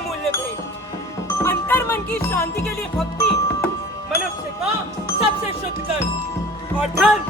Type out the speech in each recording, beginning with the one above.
अमूल्य भेंट। अंतर मन की शांति के लिए भक्ति मनुष्य का सबसे शुद्ध कर्म, और धर्म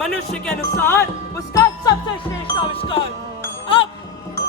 मनुष्य के अनुसार उसका सबसे श्रेष्ठ आविष्कार। अब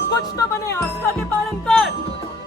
कुछ तो बने आस्था के पालन कर,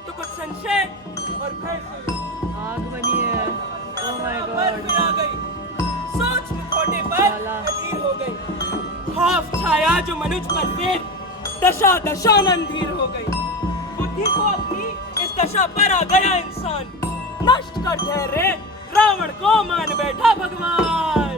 तो कुछ संशय और भय से आग बनी है। ओह माय पर गॉड। फिर आ गई, सोच मुखौटे पर अधीर हो गई। खौफ छाया जो मनुज पर फिर दशा दशानंदीर हो गई। बुद्धि को अपनी इस दशा पर आ गया इंसान, नष्ट कर धैर्य रावण को मान बैठा भगवान।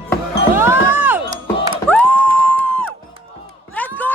Let's go!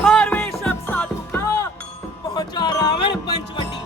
हारवेश अब साधु का पहुंचा रावण पंचवटी,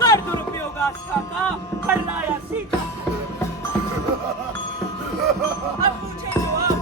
कर दुरुपयोग आस्था का कर लाया सीता। अब पूछे जो आप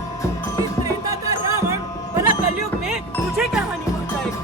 कि त्रेता का रावण भला कलयुग में मुझे क्या हानि पहुंचाएगा,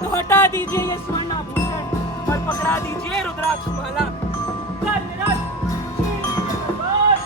तो हटा दीजिए ये स्वर्णाभूषण और पकड़ा दीजिए रुद्राक्ष माला, कर निराश छीन लीजिए तलवार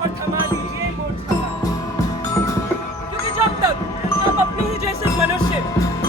और थमा दीजिए मूर्छा। क्योंकि जब तक आप अपनी ही जैसे मनुष्य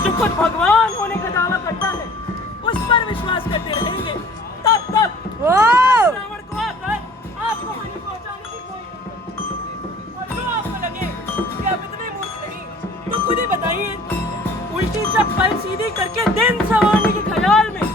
जो खुद भगवान होने का दावा करता है उस पर विश्वास करते रहेंगे, तब तक रावण को आकर आपको हानि पहुंचाने की कोई नहीं। और जो आपको लगे कि आप इतने मूर्ख नहीं, तो खुद ही बताइए, उल्टी चप्पल सीधी करके दिन संवारने के ख्याल में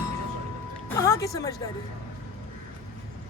कहाँ की समझदारी है।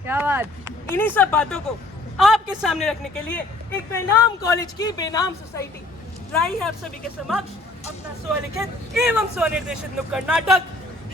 क्या बात। इन्हीं सब बातों को आपके सामने रखने के लिए एक बेनाम कॉलेज की बेनाम सोसाइटी लाई है आप सभी के समक्ष अपना स्वलिखित एवं स्वनिर्देशित नुक्कड़ नाटक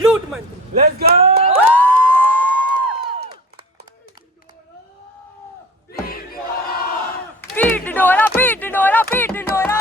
लूट मंत्री। Let's go. पीट डोरा पीट डोरा पीट डोरा,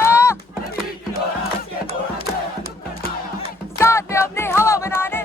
साथ में अपने हवा बनाने।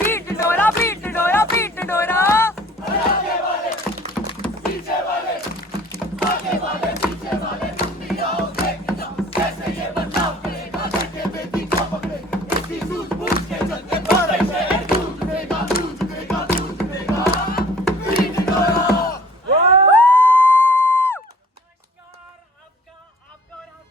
पीट डोरा पीट डोरा पीट डोरा।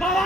बाबा,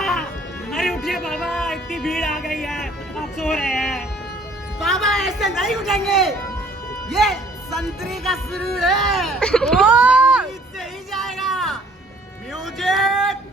अरे उठिए बाबा, इतनी भीड़ आ गई है, आप सो रहे हैं। बाबा ऐसे नहीं उठेंगे, ये संतरी का शुरू है। से ही जाएगा म्यूजिक।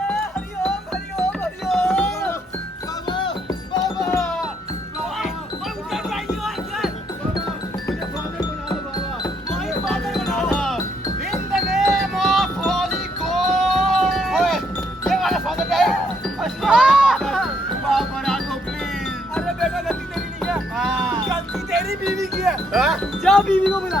जा बीवी को मिला।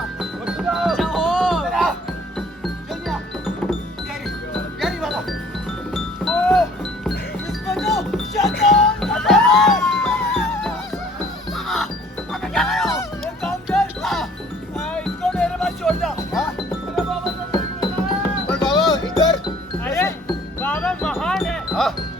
बाबा महान है,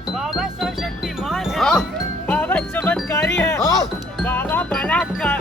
बाबा सर्वशक्तिमान है, बाबा चमत्कारी है, बाबा बलात्कार।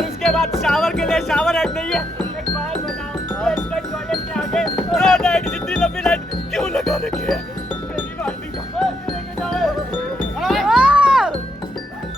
और उसके बाद शावर के लिए शावर हेड नहीं है। एक बात बताओ, वेस्टर्न टॉयलेट के आगे रो लाइट जितनी लंबी लाइट क्यों लगा रखी है? मेरी बाल्टी का लेके जाओ।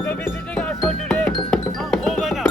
The visiting hours for today are over now.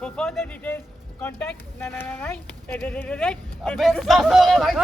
For further details, contact 999. अबे सास हो गया भाई।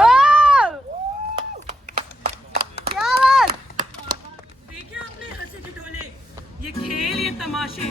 क्या बात? देखिए आपने हंसे ठिठोले, ये खेल, ये तमाशे,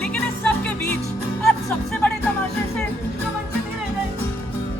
लेकिन इस सब के बीच आप सबसे बड़े तमाशे से जो वंचित ही रह गए।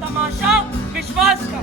तमाशा विश्वास का।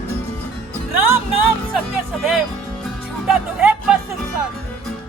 राम नाम सत्य सदैव, झूठा तो है बस इंसान।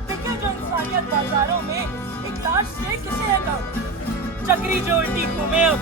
देखिए जो इंसानियत बाजारों में एक लाश से किसे है काम। चक्री जो उल्टी घूमे अब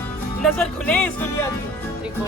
नजर खुले इस दुनिया की।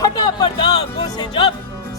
हटा पर्दा आंखों से जब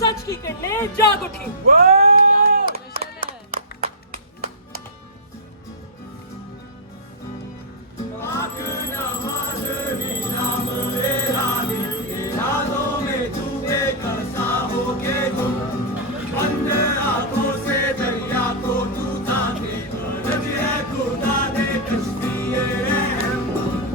सच की किरणें जाग उठी।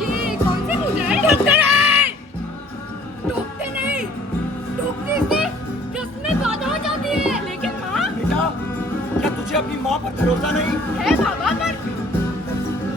ये कौन सी पूजा है? टूटते नहीं, टूटती इससे रस्में बाधा हो जाती है। लेकिन माँ बेटा, क्या तुझे अपनी माँ पर भरोसा नहीं? है बाबा पर।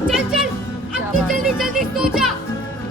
चल चल अब तू जल्दी जल्दी सो जा,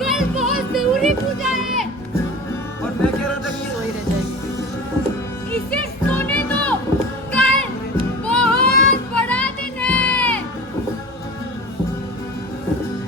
कल बहुत जरूरी पूजा है। और मैं कह रहा था कि सोई रह जाएगी। इसे सोने दो, कल बहुत बड़ा दिन है।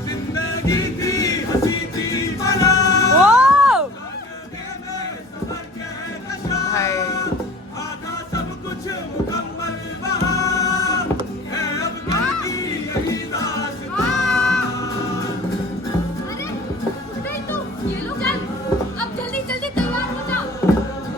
जिंदगी थी हंसी थी बना, आधा सब कुछ मुकम्मल वहाँ है, अब कहती यही दास्तां। अरे उठ तू, ये लो चल, अब जल्दी जल्दी तैयार हो जा,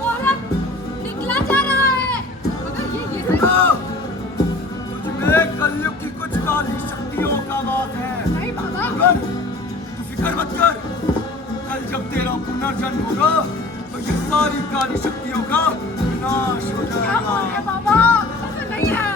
मुहर्रम निकला जा रहा है। अगर ये तुझमें कलयुग की कुछ काली शक्तियों का वास है। नहीं बाबा, मगर तू फिक्र मत कर, कल जब तेरा पुनर्जन्म होगा तो ये सारी काली शक्तियों का विनाश हो क्या जाएगा। बोल रहे बाबा? ऐसा नहीं है।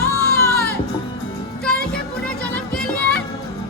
और कल के पुनर्जन्म के लिए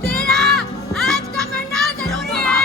तेरा आज का मरना जरूरी है।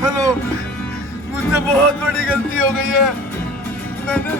हेलो, मुझसे बहुत बड़ी गलती हो गई है। मैंने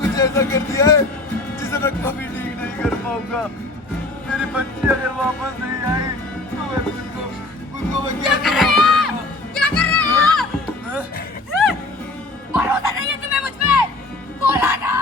कुछ ऐसा कर दिया है जिसे मैं कभी ठीक नहीं कर पाऊंगा। मेरी बच्ची अगर वापस नहीं आई तो मैं उसको मैं क्या कर रहे हो? क्या कर रहे हो? भरोसा नहीं है तुम्हें मुझ पे? बोला ना,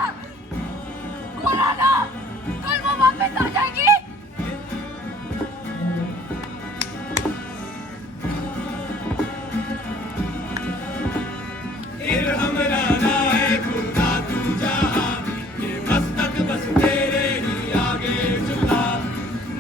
कल वो वापस आ जाएगी।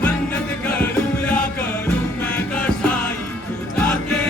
मन्नत करूं या करूं मैं कसाई, खुदा के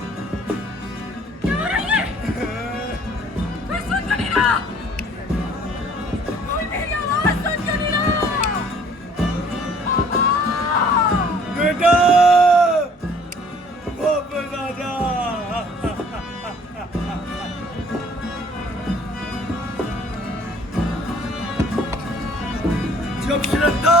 जब श्रद्धा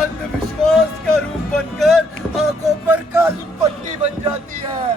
अंधविश्वास का रूप बनकर आंखों पर काली पट्टी बन जाती है,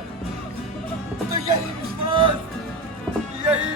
तो यही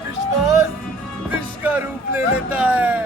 विश्वास विष का रूप ले लेता है।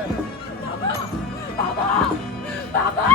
बाबा बाबा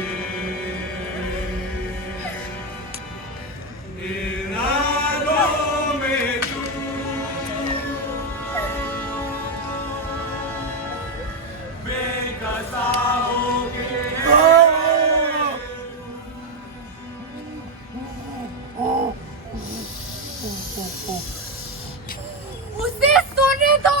उसे सोने दो,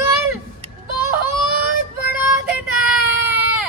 कल बहुत बड़ा दिन है।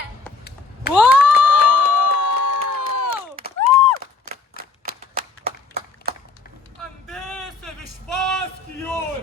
अंधे से विश्वास की ओर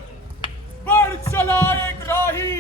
बढ़ चला एक राही,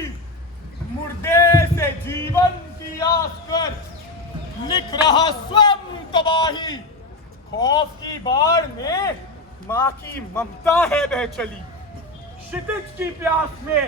मुर्दे से जीवन की आस कर लिख रहा स्वयं तबाही। खौफ की बाढ़ में माँ की ममता है बह चली, क्षितिज की प्यास में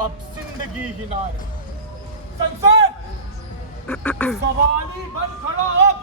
अब जिंदगी ही ना रही। संसार सवाली बन खड़ा अब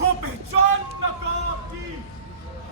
हो पहचान नकाब की,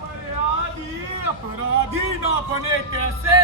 मर्यादी अपराधी ना बने कैसे,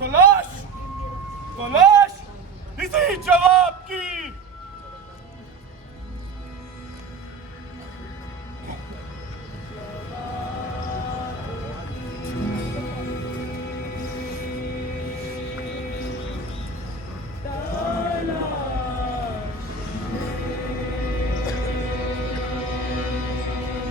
तलाश इसी जवाब की।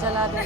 जला दे।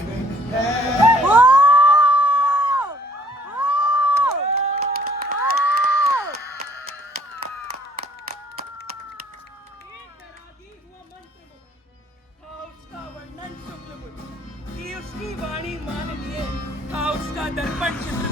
उसकी वाणी मान लिए था उसका दर्पण चित्र,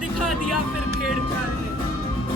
दिखा दिया फिर भेड़ चाल ने,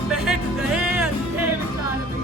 बहक गए अंधे विचार में,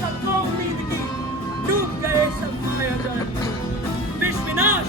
सबको उम्मीद की डूब गए सब मायाजाल में। विश्व विनाश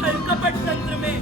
छल कपट तंत्र में,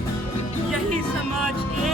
यही समाज के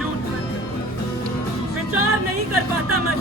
लूट मंत्र। विचार नहीं कर पाता मन,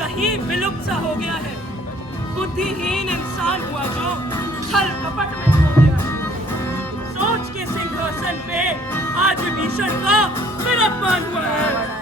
कहीं विलुप्त सा हो गया है, बुद्धिहीन इंसान हुआ जो छल कपट में खो गया। सोच के सिंहासन पे आज भीषण का फिर अपमान हुआ है।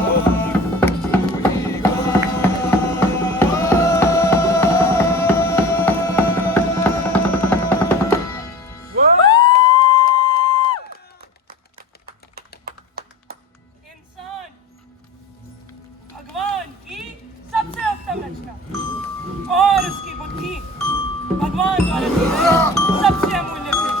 भगवान द्वारा दी गई सबसे अमूल्य भेंट।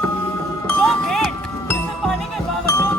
वो भेंट जिसे पाने के बावजूद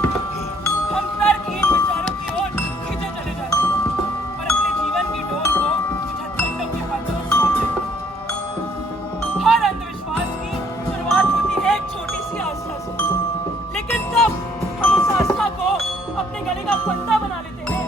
हम तर्कहीन विचारों की ओर खींचे चले जाते हैं, पर अपने जीवन की डोर को बंदा बना लेते हैं।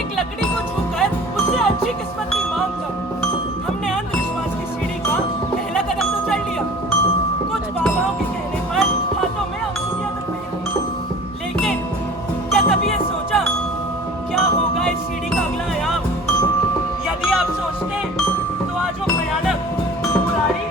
एक लकड़ी को छूकर उससे अच्छी किस्मत की मांग कर हमने अंधविश्वास की सीढ़ी का पहला कदम तो चढ़ लिया। कुछ बाबाओं के कहने पर हाथों में अंगूठियां तक पहन ली। लेकिन क्या कभी ये सोचा क्या होगा इस सीढ़ी का अगला आयाम? यदि आप सोचते तो आज वो भयानक पुरानी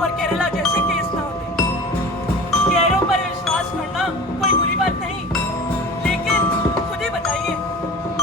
और केरला जैसे केस न होते। गैरों पर विश्वास करना कोई बुरी बात नहीं, लेकिन खुद ही बताइए,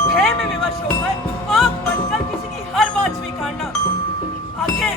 भय में विवश होकर आंख बंद कर किसी की हर बात स्वीकारना आखिर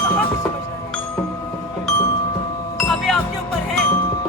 कहाँ की समझदारी है? अभी आपके ऊपर है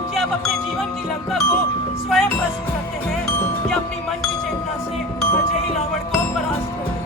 कि आप अपने जीवन की लंका को स्वयं भस्म करते हैं या अपनी मन की चेतना से अजय रावण को परास्त करते हैं।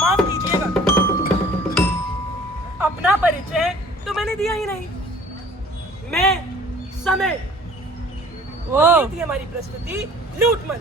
माफ कीजिएगा, अपना परिचय तो मैंने दिया ही नहीं। मैं समय। ये थी हमारी प्रस्तुति लूटमन।